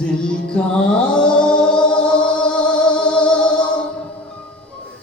दिल का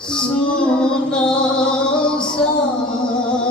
सुना साज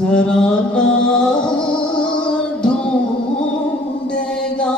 तराना ढूंढेगा।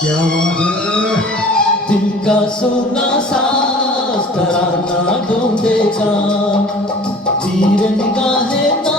क्या बात है। दिल का सुना साज तराना ढूंढेगा। तीर निगाहे ना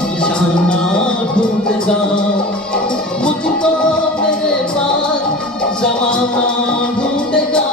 निशाना ढूंढेगा। मुझको मेरे पास ज़माना ढूंढेगा।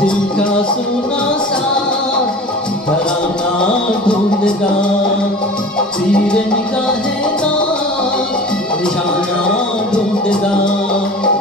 दिल का सुना साज तराना ढूंढेगा। तीर निगाहे ना निशाना ढूंढेगा।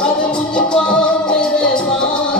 अरे मुझको मेरे पास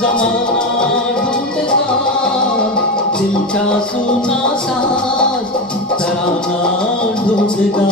ज़माना ढूंढेगा। दिल का सुना साज तराना ढूंढेगा।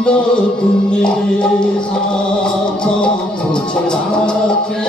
लोग मेरे ख्वाबों को चुरा के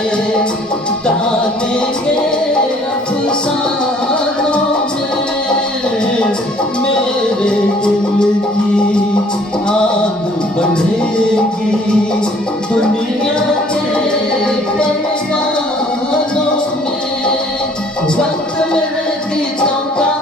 डालेंगे अफसानों में। मेरे दिल की आग बढ़ेगी दुनिया के परवानों में। वक्त मेरे गीतों का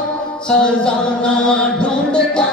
खजाना ढूंढता।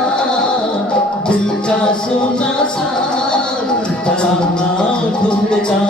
दिल का सुना साज तराना ढूंढता।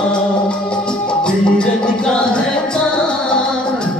तीर निगाहे ना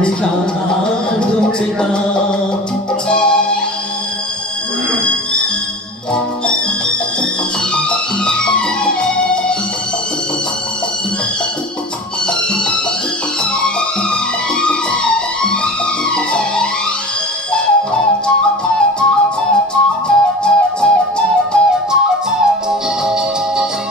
निशाना ढूंढता।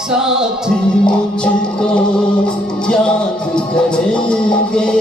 साथी मुझको याद करेंगे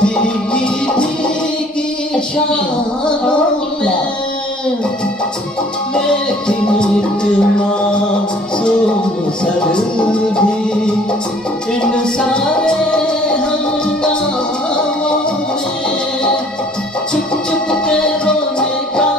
भीगी भीगी शामों में। लेकिन एक मासूम सर भी इन सारे हंगामों में चुप चुप के रोने का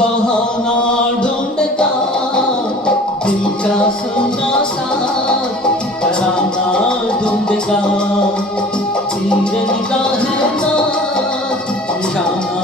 बहाना ढूंढता। दिल का सुना साज तराना ढूंढेगा। तीर निगाहे ना निशाना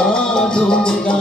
ढूंढेगा।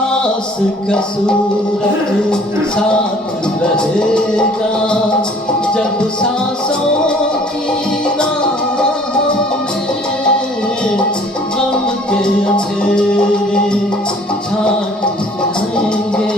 आस का सूरज साथ रहेगा जब सांसों की राहों में। गम के अंधेरे छाट जाएंगे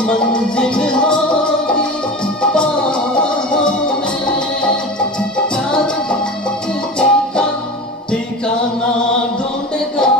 मंजिल होगी बाहों में। प्यार के दिल का ठिकाना ढूंढेगा।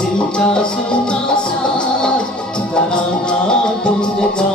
दिल का सुना साज तराना ढूंढेगा।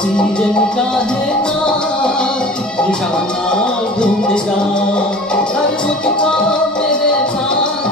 तीर निगाहे ना निशाना ढूंढेगा। अरे मुझको मेरे पास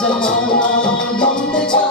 ज़माना ढूंढेगा।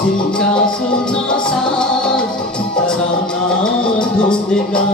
दिल का सुना साज तराना ढूंढेगा।